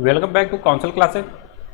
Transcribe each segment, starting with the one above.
Welcome back to council classes.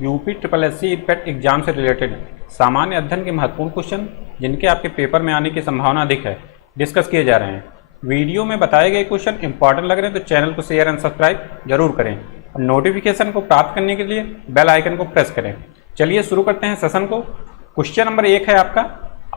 UP triple S C PET exam से related सामान्य अध्ययन के महत्वपूर्ण क्वेश्चन जिनके आपके पेपर में आने की संभावना अधिक है डिस्कस किए जा रहे हैं। वीडियो में बताए गए क्वेश्चन इंपॉर्टेंट लग रहे हैं तो चैनल को शेयर एंड सब्सक्राइब जरूर करें और नोटिफिकेशन को प्राप्त करने के लिए बेल आइकन को प्रेस करें। चलिए शुरू करते हैं सेशन को। क्वेश्चन नंबर 1 है आपका,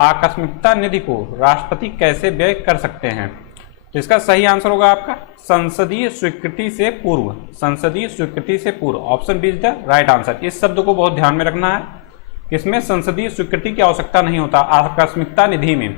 आकस्मिकता निधि को राष्ट्रपति कैसे व्यय कर सकते हैं? तो इसका सही आंसर होगा आपका संसदीय स्वीकृति से पूर्व। संसदीय स्वीकृति से पूर्व, option B is the right answer. इस शब्द को बहुत ध्यान में रखना है, इसमें संसदीय स्वीकृति की आवश्यकता नहीं होता आकस्मिकता निधि में।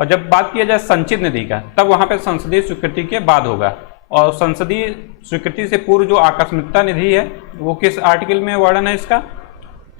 और जब बात किया जाए संचित निधि का, तब वहां पे संसदीय स्वीकृति के बाद होगा। और संसदीय स्वीकृति से पूर्व जो आकस्मिकता निधि है वो किस आर्टिकल में वर्णन है इसका,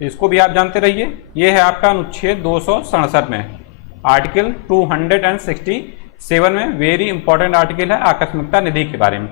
इसको भी आप जानते रहिए। ये है आपका अनुच्छेद 267 में, आर्टिकल 267 में। वेरी इंपॉर्टेंट आर्टिकल है आकस्मिकता निधि के बारे में।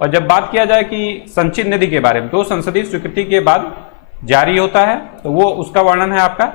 और जब बात किया जाए कि संचित निधि के बारे में, जो संसदीय स्वीकृति के बाद जारी होता है, तो वो उसका वर्णन है आपका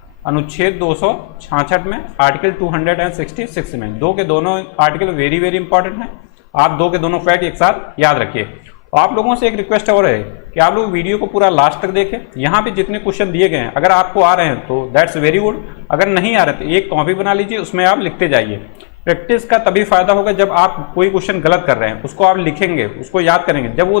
अनुच्छेद 266 में, आर्टिकल 266 में। दो के दोनों आर्टिकल वेरी वेरी इंपॉर्टेंट है। आप दो के दोनों फैक्ट एक साथ याद रखिए। और आप लोगों से एक रिक्वेस्ट और है कि आप लोग वीडियो को पूरा लास्ट तक देखें। यहाँ पे जितने क्वेश्चन दिए गए हैं अगर आपको आ रहे हैं तो दैट्स वेरी गुड, अगर नहीं आ रहे तो एक कॉपी बना लीजिए, उसमें आप लिखते जाइए। प्रैक्टिस का तभी फायदा होगा जब आप कोई क्वेश्चन गलत कर रहे हैं उसको आप लिखेंगे, उसको याद करेंगे। जब वो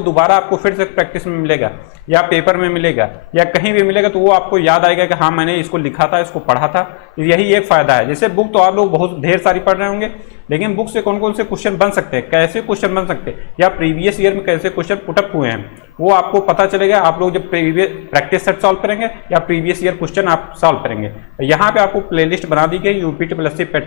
दोबारा आपको फिर से प्रैक्टिस में मिलेगा या पेपर में मिलेगा या कहीं भी मिलेगा तो वो आपको याद आएगा कि हाँ मैंने इसको लिखा था, इसको पढ़ा था। यही एक फायदा है। जैसे बुक तो आप लोग बहुत ढेर सारी पढ़ रहे होंगे, लेकिन बुक से कौन कौन से क्वेश्चन बन सकते हैं, कैसे क्वेश्चन बन सकते हैं, या प्रीवियस ईयर में कैसे क्वेश्चन पुटअप हुए हैं, वो आपको पता चलेगा आप लोग जब प्रैक्टिस सेट सॉल्व करेंगे या प्रीवियस ईयर क्वेश्चन आप सॉल्व करेंगे। यहाँ पे आपको प्लेलिस्ट बना दी गई यूपी ट्रिपल एस सी पेट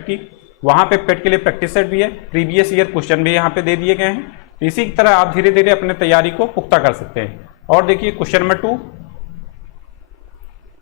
की, वहां पे पेट के लिए प्रैक्टिस सेट भी है, प्रीवियस ईयर क्वेश्चन भी यहाँ पे दे दिए गए हैं। इसी तरह आप धीरे धीरे अपने तैयारी को पुख्ता कर सकते हैं। और देखिए क्वेश्चन नंबर 2,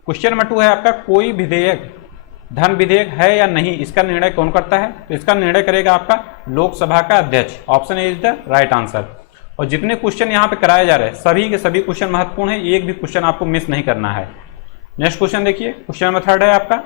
क्वेश्चन नंबर 2 है आपका, कोई विधेयक धन विधेयक है या नहीं, इसका निर्णय कौन करता है? तो इसका निर्णय करेगा आपका लोकसभा का अध्यक्ष। Option A is the right answer. और जितने क्वेश्चन यहाँ पे कराए जा रहे हैं सभी के सभी क्वेश्चन महत्वपूर्ण है, एक भी क्वेश्चन आपको मिस नहीं करना है। नेक्स्ट क्वेश्चन देखिए, क्वेश्चन नंबर 3 है आपका,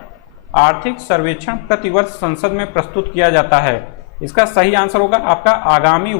आर्थिक सर्वेक्षण प्रतिवर्ष संसद में प्रस्तुत किया जाता है। इसका सही आंसर होगा आपका आगामी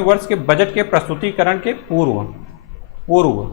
वर्ष के बजट के प्रस्तुतिकरण के पूर्व।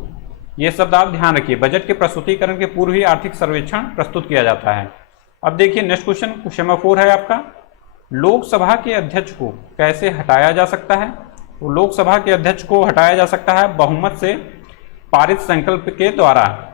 ये शब्द आप ध्यान रखिए, बजट के प्रस्तुतिकरण के पूर्व ही आर्थिक सर्वेक्षण प्रस्तुत किया जाता है। अब देखिए नेक्स्ट क्वेश्चन, क्वेश्चन नंबर 4 है आपका, लोकसभा के अध्यक्ष को कैसे हटाया जा सकता है? तो लोकसभा के अध्यक्ष को हटाया जा सकता है बहुमत से पारित संकल्प के द्वारा।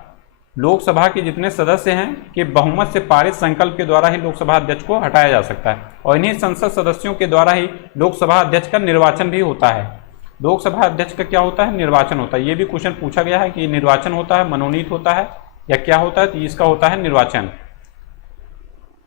लोकसभा के जितने सदस्य हैं कि बहुमत से पारित संकल्प के द्वारा ही लोकसभा अध्यक्ष को हटाया जा सकता है। और इन्हीं संसद सदस्यों के द्वारा ही लोकसभा अध्यक्ष का निर्वाचन भी होता है। लोकसभा अध्यक्ष का क्या होता है? निर्वाचन होता है। ये भी क्वेश्चन पूछा गया है कि निर्वाचन होता है, मनोनीत होता है या क्या होता है? तो इसका होता है निर्वाचन।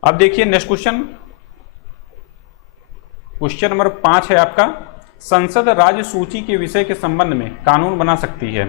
अब देखिए नेक्स्ट क्वेश्चन, क्वेश्चन नंबर 5 है आपका, संसद राज्य सूची के विषय के संबंध में कानून बना सकती है।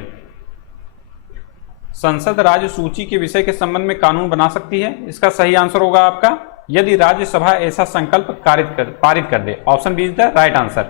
संसद राज्य सूची के विषय के संबंध में कानून बना सकती है। इसका सही आंसर होगा आपका यदि राज्यसभा ऐसा संकल्प पारित कर दे। Option B is the right answer.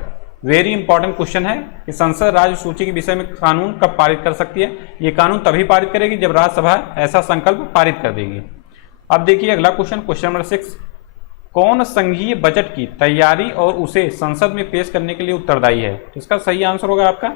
Very important question है कि संसद राज्य सूची के विषय में कानून कब पारित कर सकती है? ये कानून तभी पारित करेगी जब राज्यसभा ऐसा संकल्प पारित कर देगी। अब देखिए अगला क्वेश्चन, क्वेश्चन नंबर 6, कौन संघीय बजट की तैयारी और उसे संसद में पेश करने के लिए उत्तरदायी है? तो इसका सही आंसर होगा आपका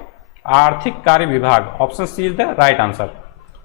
आर्थिक कार्य विभाग। Option C is the right answer.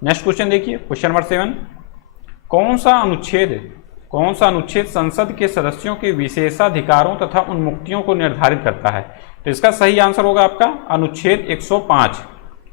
Next question देखिए, क्वेश्चन नंबर 7, कौन सा अनुच्छेद संसद के सदस्यों के विशेषाधिकारों तथा उन्मुक्तियों को निर्धारित करता है? तो इसका सही आंसर होगा आपका अनुच्छेद 105।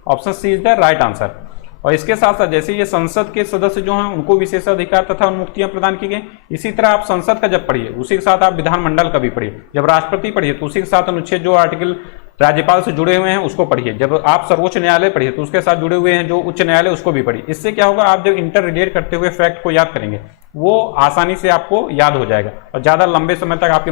Option C is the right answer. और इसके साथ साथ जैसे ये संसद के सदस्य जो हैं उनको विशेषाधिकार तथा उन्मुक्तियां प्रदान की गई, इसी तरह आप संसद का जब पढ़िए उसी के साथ आप विधानमंडल का भी पढ़िए। जब राष्ट्रपति पढ़िए तो उसी के साथ अनुच्छेद जो आर्टिकल राज्यपाल से जुड़े हुए हैं उसको पढ़िए। जब आप सर्वोच्च न्यायालय पढ़िए तो उसके साथ जुड़े हुए हैं जो उच्च न्यायालय उसको भी पढ़िए। इससे क्या होगा, आप जब इंटर रिलेट करते हुए फैक्ट को याद करेंगे वो आसानी से आपको याद हो जाएगा और ज्यादा लंबे समय तक आपके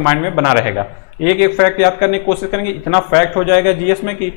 माइंड में बना रहेगा। एक एक फैक्ट याद करने की कोशिश करेंगे, इतना फैक्ट हो जाएगा जीएस में कि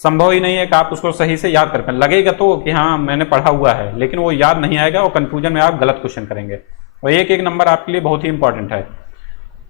संभव ही नहीं है कि आप उसको सही से याद कर पाए। लगेगा तो कि हाँ मैंने पढ़ा हुआ है, लेकिन वो याद नहीं आएगा और कंफ्यूजन में आप गलत क्वेश्चन करेंगे। और एक एक नंबर आपके लिए बहुत ही इंपॉर्टेंट है।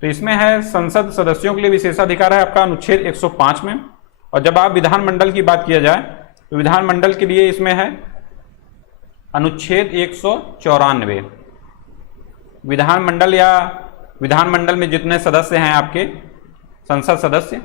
तो इसमें है संसद सदस्यों के लिए विशेषाधिकार है आपका अनुच्छेद 105 में। और जब आप विधानमंडल की बात किया जाए तो विधानमंडल के लिए इसमें है अनुच्छेद 194। विधानमंडल में जितने सदस्य हैं आपके संसद सदस्य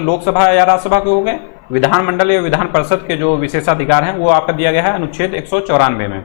लोकसभा या राज्यसभा के हो गए, विधानमंडल या विधान परिषद के जो विशेषाधिकार हैं वो आपका दिया गया है अनुच्छेद 194 में।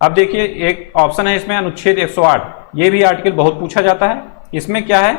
अब देखिए एक ऑप्शन है इसमें अनुच्छेद 108, ये भी आर्टिकल बहुत पूछा जाता है। इसमें क्या है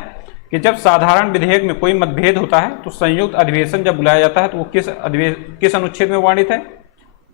कि जब साधारण विधेयक में कोई मतभेद होता है तो संयुक्त अधिवेशन जब बुलाया जाता है तो वो किस अनुच्छेद में वर्णित है?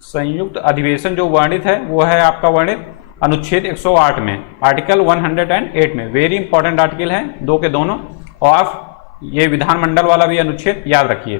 संयुक्त अधिवेशन जो वर्णित है वो है आपका वर्णित अनुच्छेद 108 में, आर्टिकल 108 में। वेरी इंपॉर्टेंट आर्टिकल है, दो के दोनों। और आप ये विधानमंडल वाला भी अनुच्छेद याद रखिए,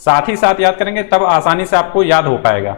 साथ ही साथ याद करेंगे तब आसानी से आपको याद हो पाएगा।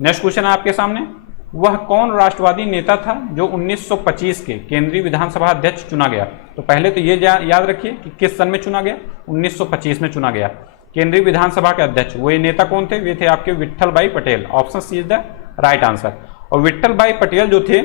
नेक्स्ट क्वेश्चन है आपके सामने, वह कौन राष्ट्रवादी नेता था जो 1925 के केंद्रीय विधानसभा अध्यक्ष चुना गया? तो पहले तो ये याद रखिए कि किस सन में चुना गया, 1925 में चुना गया केंद्रीय विधानसभा के अध्यक्ष। वो ये नेता कौन थे? वे थे आपके Vithalbhai Patel. Option C is the right answer. और विट्ठल भाई पटेल जो थे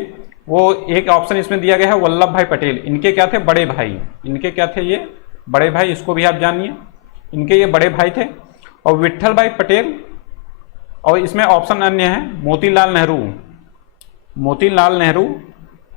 वो एक ऑप्शन इसमें दिया गया है वल्लभ भाई पटेल, इनके क्या थे? बड़े भाई। इनके क्या थे? ये बड़े भाई, इसको भी आप जानिए, इनके ये बड़े भाई थे। और विट्ठल भाई पटेल, और इसमें ऑप्शन अन्य है मोतीलाल नेहरू, मोतीलाल नेहरू,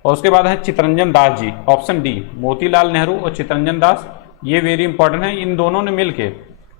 और उसके बाद है चित्तरंजन दास जी। ऑप्शन डी मोतीलाल नेहरू और चित्तरंजन दास, ये वेरी इंपॉर्टेंट है। इन दोनों ने मिलकर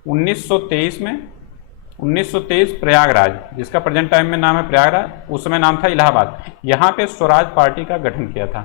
1923 प्रयागराज, जिसका प्रेजेंट टाइम में नाम है प्रयागराज, उस समय नाम था इलाहाबाद, यहाँ पे स्वराज पार्टी का गठन किया था।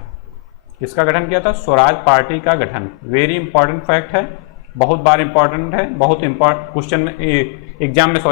किसका गठन किया था? स्वराज पार्टी का गठन। वेरी इंपॉर्टेंट फैक्ट है, बहुत बार इंपॉर्टेंट है, बहुत इंपॉर्टेंट क्वेश्चन में एग्जाम में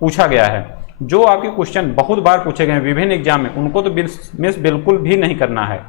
पूछा गया है। जो आपके क्वेश्चन बहुत बार पूछे गए हैं विभिन्न एग्जाम में, उनको तो मिस बिल्कुल भी नहीं करना है,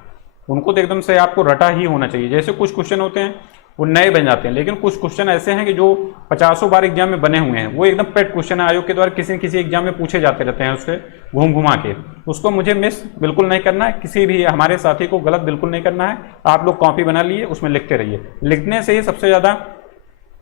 उनको तो एकदम से आपको रटा ही होना चाहिए। जैसे कुछ क्वेश्चन होते हैं वो नए बन जाते हैं, लेकिन कुछ क्वेश्चन ऐसे हैं कि जो 50 बार एग्जाम में बने हुए हैं, वो एकदम पेट क्वेश्चन है, आयोग के द्वारा किसी न किसी एग्जाम में पूछे जाते रहते हैं, उसके घूम घुमा के। उसको मुझे मिस बिल्कुल नहीं करना है, किसी भी हमारे साथी को गलत बिल्कुल नहीं करना है। आप लोग कॉपी बना लिए, उसमें लिखते रहिए। लिखने से ही सबसे ज़्यादा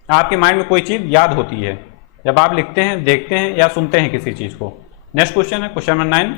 आपके माइंड में कोई चीज़ याद होती है, जब आप लिखते हैं, देखते हैं या सुनते हैं किसी चीज़ को। नेक्स्ट क्वेश्चन है क्वेश्चन नंबर 9।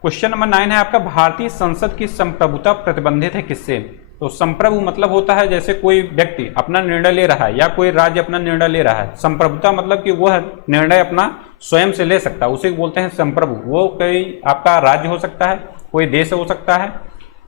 क्वेश्चन नंबर 9 है आपका, भारतीय संसद की संप्रभुता प्रतिबंधित है किससे? तो संप्रभु मतलब होता है जैसे कोई व्यक्ति अपना निर्णय ले रहा है या कोई राज्य अपना निर्णय ले रहा है। संप्रभुता मतलब कि वह निर्णय अपना स्वयं से ले सकता है, उसे बोलते हैं संप्रभु। वो कोई आपका राज्य हो सकता है, कोई देश हो सकता है।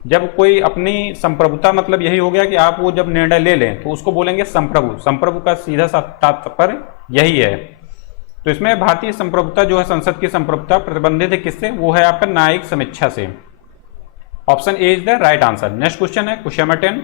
जब कोई अपनी संप्रभुता मतलब यही हो गया कि आप वो जब निर्णय ले लें तो उसको बोलेंगे संप्रभु। संप्रभु का सीधा सा तात्पर्य यही है। तो इसमें भारतीय संप्रभुता जो है, संसद की संप्रभुता प्रतिबंधित है किससे? वो है आपका न्यायिक समीक्षा से। Option A is the right answer. Next question है क्वेश्चन नंबर 10।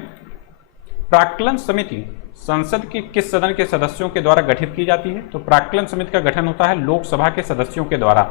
प्राक्कलन समिति संसद के किस सदन के सदस्यों के द्वारा गठित की जाती है? तो प्राक्कलन समिति का गठन होता है लोकसभा के सदस्यों के द्वारा।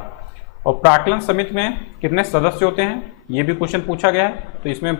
और प्राक्कलन समिति में कितने सदस्य होते हैं, ये भी क्वेश्चन पूछा गया है। तो इसमें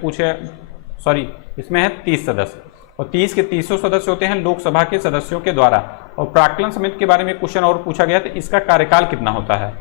इसमें है 30 सदस्य, और 30 के 300 सदस्य होते हैं लोकसभा के सदस्यों के द्वारा। और प्राक्कलन समिति के बारे में क्वेश्चन और पूछा गया, तो इसका कार्यकाल कितना होता है?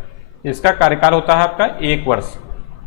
इसका कार्यकाल होता है आपका 1 वर्ष।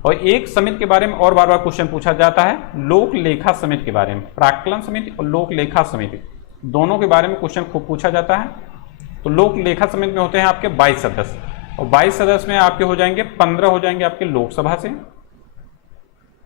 और एक समिति के बारे में और बार बार क्वेश्चन पूछा जाता है, लोक लेखा समिति के बारे में। प्राक्कलन समिति और लोक लेखा समिति दोनों के बारे में क्वेश्चन खूब पूछा जाता है। तो लोक लेखा समिति में होते हैं आपके 22 सदस्य, और 22 सदस्य में आपके हो जाएंगे 15 हो जाएंगे आपके लोकसभा से,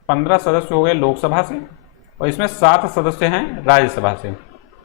15 सदस्य हो गए लोकसभा से, और इसमें 7 सदस्य हैं राज्यसभा से।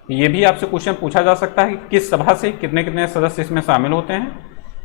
ये भी आपसे क्वेश्चन पूछा जा सकता है कि किस सभा से कितने कितने सदस्य इसमें शामिल होते हैं।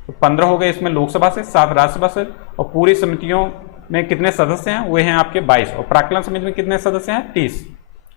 तो 15 हो गए इसमें लोकसभा से, 7 राज्यसभा से, और पूरी समितियों में कितने सदस्य हैं? वे हैं आपके 22। और प्राक्कलन समिति में कितने सदस्य हैं? 30।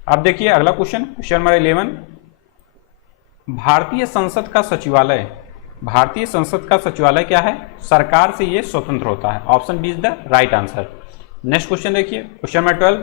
अब देखिए अगला क्वेश्चन, क्वेश्चन नंबर 11। भारतीय संसद का सचिवालय, भारतीय संसद का सचिवालय क्या है? सरकार से ये स्वतंत्र होता है। Option B is the right answer. Next question देखिए क्वेश्चन नंबर 12।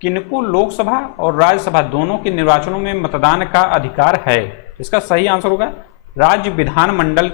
किनको लोकसभा और राज्यसभा दोनों के निर्वाचनों में मतदान का अधिकार है? इसका सही आंसर होगा राज्य विधानमंडल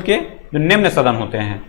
के जो निम्न सदन होते हैं।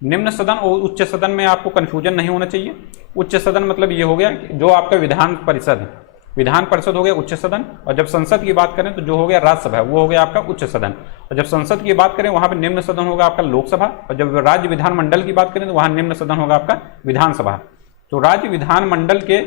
निम्न सदन और उच्च सदन में आपको कंफ्यूजन नहीं होना चाहिए। उच्च सदन मतलब ये हो गया जो आपका विधान परिषद हो गया उच्च सदन, और जब संसद की बात करें तो जो हो गया राज्यसभा वो हो गया आपका उच्च सदन, और जब संसद की बात करें वहां पर निम्न सदन होगा आपका लोकसभा, और जब राज्य विधानमंडल की बात करें तो वहां निम्न सदन होगा आपका विधानसभा। तो राज्य विधानमंडल के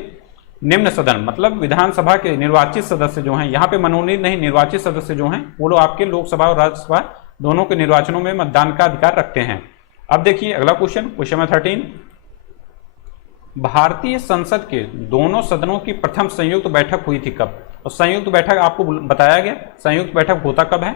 निम्न सदन मतलब विधानसभा के निर्वाचित सदस्य जो हैं, यहाँ पे मनोनीत नहीं निर्वाचित सदस्य जो हैं, वो लोग आपके लोकसभा और राज्यसभा दोनों के निर्वाचनों में मतदान का अधिकार रखते हैं। अब देखिए अगला क्वेश्चन, क्वेश्चन नंबर 13। भारतीय संसद के दोनों सदनों की प्रथम संयुक्त बैठक हुई थी कब? और संयुक्त बैठक आपको बताया गया, संयुक्त बैठक होता कब है?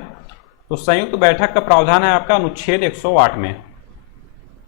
तो संयुक्त बैठक का प्रावधान है आपका अनुच्छेद 108 में,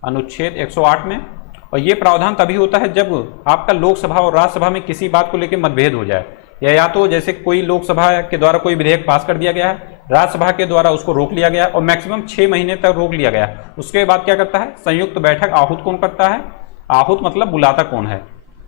अनुच्छेद 108 में। और ये प्रावधान तभी होता है जब आपका लोकसभा और राज्यसभा में किसी बात को लेकर मतभेद हो जाए, या तो जैसे कोई लोकसभा के द्वारा कोई विधेयक पास कर दिया गया है, राज्यसभा के द्वारा उसको रोक लिया गया और मैक्सिमम 6 महीने तक रोक लिया गया, उसके बाद क्या करता है, संयुक्त बैठक आहूत कौन करता है, आहूत मतलब बुलाता कौन है,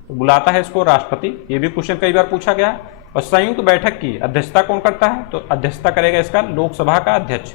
तो बुलाता है इसको राष्ट्रपति। ये भी क्वेश्चन कई बार पूछा गया है। और संयुक्त बैठक की अध्यक्षता कौन करता है, तो अध्यक्षता करेगा इसका लोकसभा का अध्यक्ष।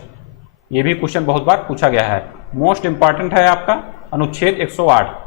ये भी क्वेश्चन बहुत बार पूछा गया है। मोस्ट इंपॉर्टेंट है आपका अनुच्छेद 108।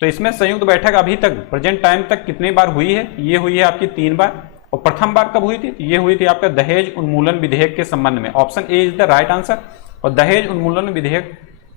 तो इसमें संयुक्त बैठक अभी तक प्रेजेंट टाइम तक कितनी बार हुई है, ये हुई है आपकी 3 बार। और प्रथम बार कब हुई थी, ये हुई थी आपका दहेज उन्मूलन विधेयक के संबंध में। Option A is the right answer. और दहेज उन्मूलन विधेयक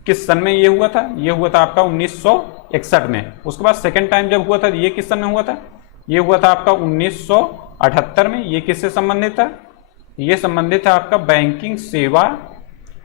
किस सन में ये हुआ था, ये हुआ था आपका 1961 में। उसके बाद सेकेंड टाइम जब हुआ था, ये किस सन में हुआ था, ये हुआ था आपका 1978 में। ये किससे संबंधित था, ये संबंधित था आपका बैंकिंग सेवा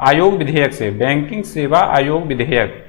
आयोग विधेयक से। बैंकिंग सेवा आयोग विधेयक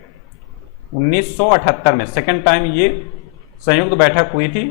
1978 में सेकेंड टाइम ये संयुक्त बैठक हुई थी।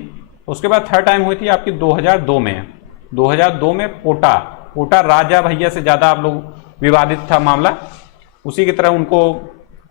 उसके बाद थर्ड टाइम हुई थी आपकी 2002 में। 2002 में पोटा राजा भैया से ज़्यादा आप लोग विवादित था मामला, उसी की तरह उनको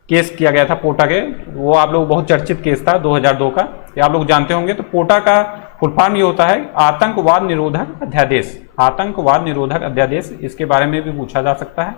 केस किया गया था पोटा के। वो आप लोग बहुत चर्चित केस था 2002 का, ये आप लोग जानते होंगे। तो पोटा का फुल फॉर्म ये होता है आतंकवाद निरोधक अध्यादेश। आतंकवाद निरोधक अध्यादेश, इसके बारे में भी पूछा जा सकता है।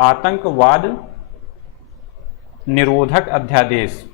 आतंकवाद निरोधक अध्यादेश,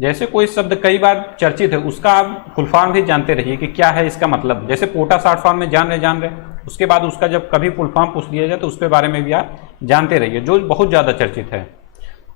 जैसे कोई शब्द कई बार चर्चित है उसका आप फुल फॉर्म भी जानते रहिए कि क्या है इसका मतलब। जैसे पोटा शॉर्ट फॉर्म में जान रहे, उसके बाद उसका जब कभी फुल फॉर्म पूछ लिया जाए तो उसके बारे में भी आप जानते रहिए, जो बहुत ज़्यादा चर्चित है।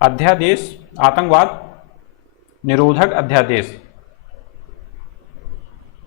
अध्यादेश, आतंकवाद निरोधक अध्यादेश,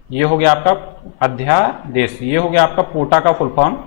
ये हो गया आपका अध्यादेश, ये हो गया आपका पोटा का फुल फॉर्म,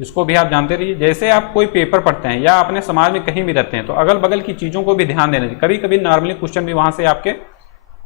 इसको भी आप जानते रहिए। जैसे आप कोई पेपर पढ़ते हैं या अपने समाज में कहीं भी रहते हैं तो अगल बगल की चीज़ों को भी ध्यान देना चाहिए। कभी कभी नॉर्मली क्वेश्चन भी वहाँ से आपके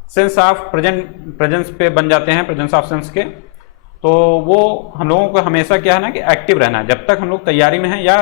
सेंस ऑफ प्रेजेंस पे बन जाते हैं, प्रेजेंस ऑफ सेंस के। तो वो हम लोगों को हमेशा क्या है ना कि एक्टिव रहना है। जब तक हम लोग तैयारी में हैं या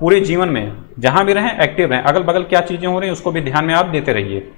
पूरे जीवन में जहाँ भी रहें एक्टिव रहें, अगल बगल क्या चीज़ें हो रही हैं उसको भी ध्यान में आप देते रहिए।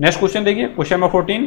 नेक्स्ट क्वेश्चन देखिए, क्वेश्चन नंबर 14।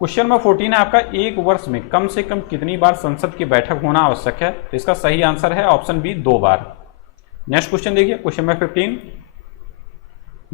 क्वेश्चन नंबर 14 है आपका, एक वर्ष में कम से कम कितनी बार संसद की बैठक होना आवश्यक है, तो इसका सही आंसर है ऑप्शन बी 2 बार। नेक्स्ट क्वेश्चन देखिए, क्वेश्चन नंबर 15।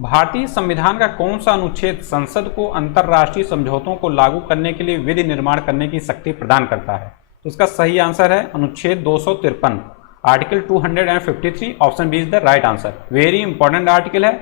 भारतीय संविधान का कौन सा अनुच्छेद संसद को अंतर्राष्ट्रीय समझौतों को लागू करने के लिए विधि निर्माण करने की शक्ति प्रदान करता है, तो इसका सही आंसर है अनुच्छेद 253, article 253। Option B is the right answer. Very important article है,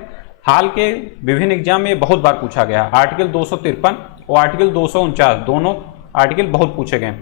हाल के विभिन्न एग्जाम में बहुत बार पूछा गया। आर्टिकल 253 और आर्टिकल 249 दोनों आर्टिकल बहुत पूछे गए।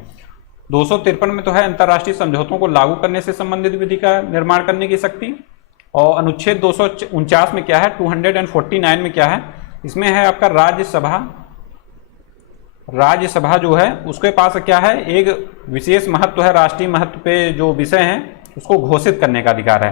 253 में तो है अंतर्राष्ट्रीय समझौतों को लागू करने से संबंधित विधि का निर्माण करने की शक्ति, और अनुच्छेद 249 में क्या है, 249 में क्या है, इसमें है आपका राज्यसभा जो है उसके पास क्या है, एक विशेष महत्व है, राष्ट्रीय महत्व पे जो विषय हैं उसको घोषित करने का अधिकार है।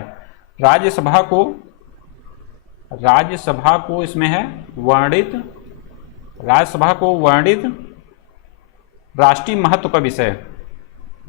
राज्यसभा को इसमें है वर्णित, राज्यसभा को वर्णित राष्ट्रीय महत्व का विषय,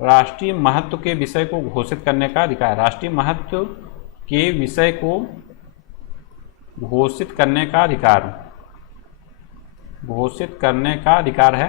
राष्ट्रीय महत्व के विषय को घोषित करने का अधिकार, राष्ट्रीय महत्व के विषय को घोषित करने का अधिकार, घोषित करने का अधिकार है।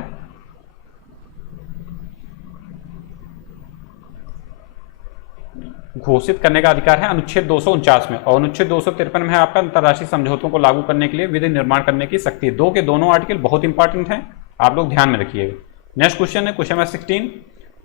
घोषित करने का अधिकार है अनुच्छेद 249 में, और अनुच्छेद 253 में है आपका अंतर्राष्ट्रीय समझौतों को लागू करने के लिए विधि निर्माण करने की शक्ति। दो के दोनों आर्टिकल बहुत इंपॉर्टेंट हैं, आप लोग ध्यान में रखिएगा। नेक्स्ट क्वेश्चन है क्वेश्चन नंबर 16।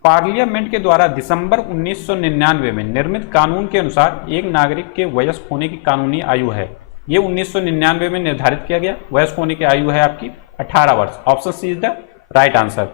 पार्लियामेंट के द्वारा दिसंबर 1999 में निर्मित कानून के अनुसार एक नागरिक के वयस्क होने की कानूनी आयु है, ये 1999 में निर्धारित किया गया। वयस्क होने की आयु है आपकी 18 वर्ष। Option C is the right answer.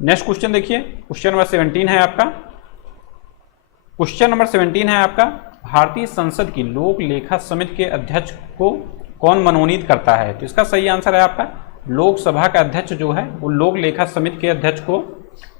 Next question देखिए, क्वेश्चन नंबर 17 है आपका, क्वेश्चन नंबर 17 है आपका, भारतीय संसद की लोक लेखा समिति के अध्यक्ष को कौन मनोनीत करता है, तो इसका सही आंसर है आपका लोकसभा का अध्यक्ष जो है वो लोक लेखा समिति के अध्यक्ष को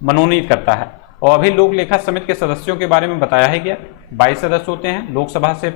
मनोनीत करता है। और अभी लोक लेखा समिति के सदस्यों के बारे में बताया है गया, 22 सदस्य होते हैं, लोकसभा से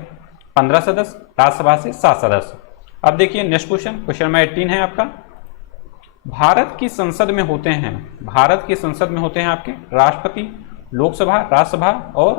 15 सदस्य, राज्यसभा से 7 सदस्य। अब देखिए नेक्स्ट क्वेश्चन, क्वेश्चन नंबर 18 है आपका, भारत की संसद में होते हैं, भारत की संसद में होते हैं आपके राष्ट्रपति, लोकसभा, राज्यसभा और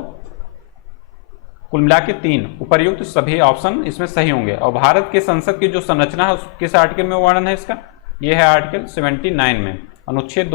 कुल मिला के 3, उपर्युक्त सभी ऑप्शन इसमें सही होंगे। और भारत के संसद की जो संरचना है किस आर्टिकल में वर्णन है इसका, यह है आर्टिकल 79 में, अनुच्छेद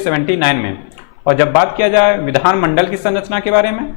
79 में। और जब बात किया जाए विधानमंडल की संरचना के बारे में,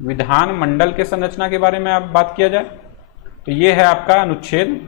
विधानमंडल के संरचना के बारे में आप बात किया जाए तो यह है आपका अनुच्छेद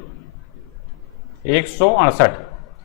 168,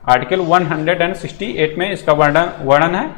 आर्टिकल 168 में इसका वर्णन है।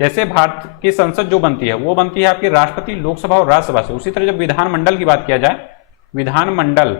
जैसे भारत की संसद जो बनती है वो बनती है आपकी राष्ट्रपति, लोकसभा और राज्यसभा से। उसी तरह जब विधानमंडल की बात किया जाए, विधानमंडल,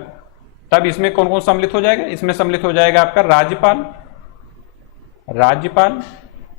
तब इसमें कौन कौन सम्मिलित हो जाएगा? इसमें सम्मिलित हो जाएगा आपका राज्यपाल,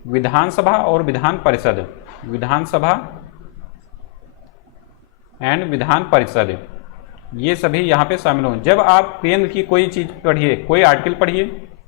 विधानसभा और विधान परिषद, विधानसभा एंड विधान परिषद, ये सभी यहाँ पे शामिल होंगे। जब आप केंद्र की कोई चीज पढ़िए, कोई आर्टिकल पढ़िए,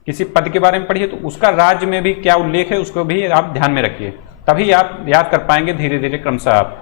किसी पद के बारे में पढ़िए, तो उसका राज्य में भी क्या उल्लेख है उसको भी आप ध्यान में रखिए, तभी आप याद कर पाएंगे धीरे धीरे क्रमशः आप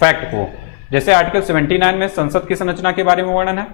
फैक्ट को। जैसे आर्टिकल 79 में संसद की संरचना के बारे में वर्णन है,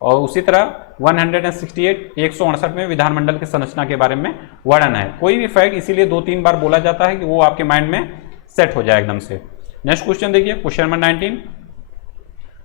और उसी तरह 168 में विधानमंडल की संरचना के बारे में वर्णन है। कोई भी फैक्ट इसीलिए 2-3 बार बोला जाता है कि वो आपके माइंड में सेट हो जाए एकदम से। नेक्स्ट क्वेश्चन देखिए, क्वेश्चन नंबर 19,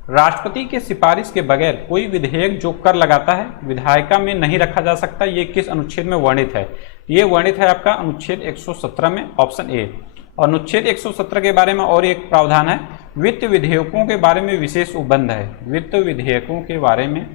राष्ट्रपति के सिफारिश के बगैर कोई विधेयक जो कर लगाता है विधायिका में नहीं रखा जा सकता, ये किस अनुच्छेद में वर्णित है? ये वर्णित है आपका अनुच्छेद 117 में, ऑप्शन ए। और अनुच्छेद 117 के बारे में और एक प्रावधान है, वित्त विधेयकों के बारे में विशेष उपबंध है। वित्त विधेयकों के बारे में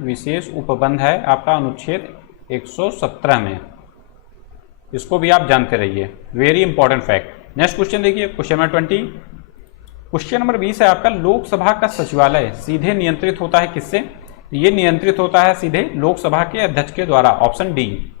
विशेष उपबंध है आपका अनुच्छेद 117 में। इसको भी आप जानते रहिए, very important fact. Next question देखिए, क्वेश्चन नंबर 20, क्वेश्चन नंबर 20 है आपका, लोकसभा का सचिवालय सीधे नियंत्रित होता है किससे? ये नियंत्रित होता है सीधे लोकसभा के अध्यक्ष के द्वारा, ऑप्शन डी।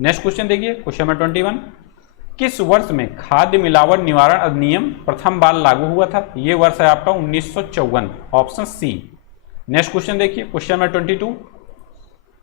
नेक्स्ट क्वेश्चन देखिए, क्वेश्चन नंबर 21, किस वर्ष में खाद्य मिलावट निवारण अधिनियम प्रथम बार लागू हुआ था? ये वर्ष है आपका 1954, ऑप्शन सी। नेक्स्ट क्वेश्चन देखिए, क्वेश्चन नंबर 22,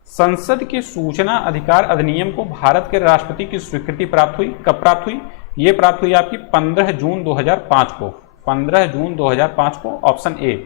संसद के सूचना अधिकार अधिनियम को भारत के राष्ट्रपति की स्वीकृति प्राप्त हुई, कब प्राप्त हुई? ये प्राप्त हुई आपकी 15 जून 2005 को, 15 जून 2005 को, ऑप्शन ए।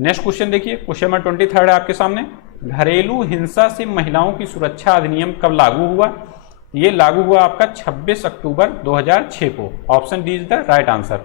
नेक्स्ट क्वेश्चन देखिए, क्वेश्चन नंबर 23 है आपके सामने, घरेलू हिंसा से महिलाओं की सुरक्षा अधिनियम कब लागू हुआ? ये लागू हुआ आपका 26 अक्टूबर 2006 को, option D is the right answer.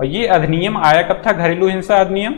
और ये अधिनियम आया कब था? घरेलू हिंसा अधिनियम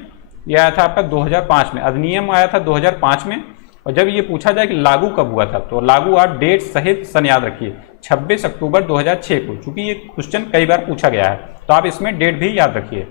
ये आया था आपका 2005 में, अधिनियम आया था 2005 में। और जब ये पूछा जाए कि लागू कब हुआ था, तो लागू आप डेट सहित सन याद रखिए, 26 अक्टूबर 2006 को, चूंकि ये क्वेश्चन कई बार पूछा गया है तो आप इसमें डेट भी याद रखिए।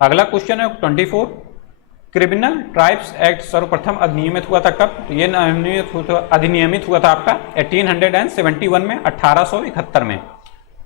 अगला क्वेश्चन है 24, क्रिमिनल ट्राइब्स एक्ट सर्वप्रथम अधिनियमित हुआ था कब? तो ये अधिनियमित हुआ था आपका 1871 में, 1871 में।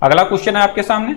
अगला क्वेश्चन है आपके सामने,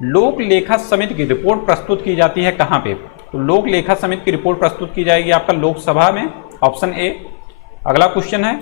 लोक लेखा समिति की रिपोर्ट प्रस्तुत की जाती है कहां पे? तो लोक लेखा समिति की रिपोर्ट प्रस्तुत की जाएगी आपका लोकसभा में, ऑप्शन ए। अगला क्वेश्चन है,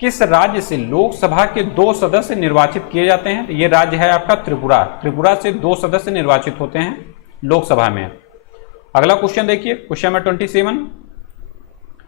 किस राज्य से लोकसभा के 2 सदस्य निर्वाचित किए जाते हैं? तो ये राज्य है आपका त्रिपुरा, त्रिपुरा से 2 सदस्य निर्वाचित होते हैं लोकसभा में। अगला क्वेश्चन देखिए, क्वेश्चन नंबर 27,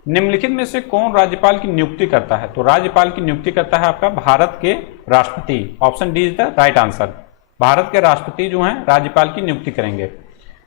निम्नलिखित में से कौन राज्यपाल की नियुक्ति करता है? तो राज्यपाल की नियुक्ति करता है आपका भारत के राष्ट्रपति, option D is the right answer. Bharat के राष्ट्रपति जो हैं राज्यपाल की नियुक्ति करेंगे।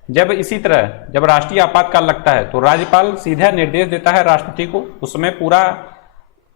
जब इसी तरह जब राष्ट्रीय आपातकाल लगता है तो राज्यपाल सीधा निर्देश देता है राष्ट्रपति को, उसमें पूरा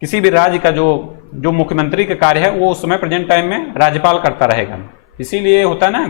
किसी भी राज्य का जो मुख्यमंत्री का कार्य है वो उस समय प्रेजेंट टाइम में राज्यपाल करता रहेगा। इसीलिए होता है ना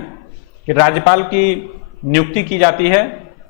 कि राज्यपाल की नियुक्ति की जाती है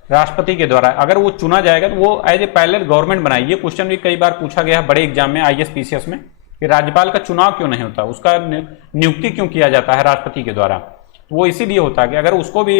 राष्ट्रपति के द्वारा। अगर वो चुना जाएगा तो वो एज ए पैरेलल गवर्नमेंट बनाए। ये क्वेश्चन भी कई बार पूछा गया है बड़े एग्जाम में, IAS PCS में, कि राज्यपाल का चुनाव क्यों नहीं होता, उसका नियुक्ति क्यों किया जाता है राष्ट्रपति के द्वारा? तो वो इसीलिए होता है कि अगर उसको भी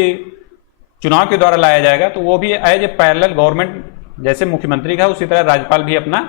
चुनाव के द्वारा लाया जाएगा तो वो भी एज ए पैरेलल गवर्नमेंट, जैसे मुख्यमंत्री का उसी तरह राज्यपाल भी अपना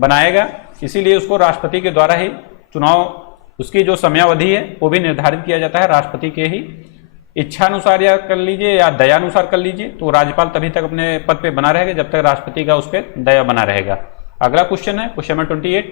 बनाएगा। इसीलिए उसको राष्ट्रपति के द्वारा ही चुनाव, उसकी जो समयावधि है वो भी निर्धारित किया जाता है राष्ट्रपति के ही इच्छानुसार या कर लीजिए या दयानुसार कर लीजिए। तो राज्यपाल तभी तक अपने पद पे बना रहेगा जब तक राष्ट्रपति का उस पर दया बना रहेगा। अगला क्वेश्चन है क्वेश्चन नंबर 28,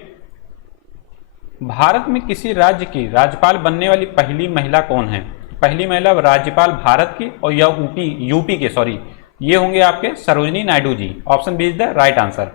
भारत में किसी राज्य की राज्यपाल बनने वाली पहली महिला कौन है? पहली महिला राज्यपाल भारत की और या यूपी के ये होंगे आपके Sarojini Naidu ji, option B is the right answer.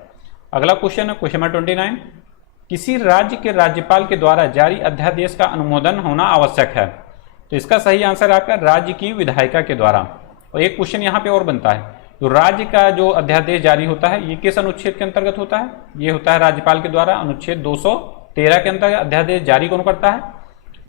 अगला क्वेश्चन है क्वेश्चन नंबर 29, किसी राज्य के राज्यपाल के द्वारा जारी अध्यादेश का अनुमोदन होना आवश्यक है? तो इसका सही आंसर आपका राज्य की विधायिका के द्वारा। और एक क्वेश्चन यहाँ पे और बनता है, तो राज्य का जो अध्यादेश जारी होता है ये किस अनुच्छेद के अंतर्गत होता है? ये होता है राज्यपाल के द्वारा, अनुच्छेद 213 के अंतर्गत अध्यादेश जारी कौन करता है?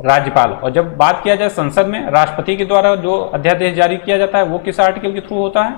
राज्यपाल। और जब बात किया जाए संसद में राष्ट्रपति के द्वारा जो अध्यादेश जारी किया जाता है वो किस आर्टिकल के थ्रू होता है?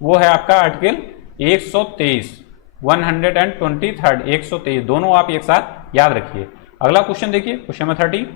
वो है आपका आर्टिकल 123, 123, दोनों आप एक साथ याद रखिए। अगला क्वेश्चन देखिए क्वेश्चन नंबर 30,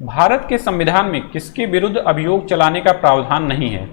भारत के संविधान में किसके विरुद्ध अभियोग चलाने का प्रावधान नहीं है?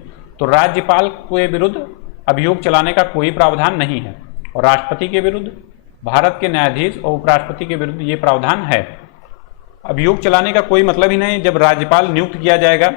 तो राज्यपाल के विरुद्ध अभियोग चलाने का कोई प्रावधान नहीं है, और राष्ट्रपति के विरुद्ध, भारत के न्यायाधीश और उपराष्ट्रपति के विरुद्ध ये प्रावधान है। अभियोग चलाने का कोई मतलब ही नहीं। जब राज्यपाल नियुक्त किया जाएगा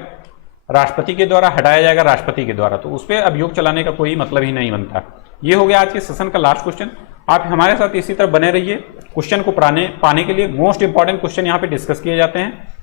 राष्ट्रपति के द्वारा, हटाया जाएगा राष्ट्रपति के द्वारा, तो उस पर अभियोग चलाने का कोई मतलब ही नहीं बनता। ये हो गया आज के सेशन का लास्ट क्वेश्चन। आप हमारे साथ इसी तरह बने रहिए। क्वेश्चन को पाने के लिए मोस्ट इंपॉर्टेंट क्वेश्चन यहाँ पे डिस्कस किए जाते हैं।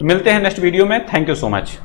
तो मिलते हैं नेक्स्ट वीडियो में। Thank you so much.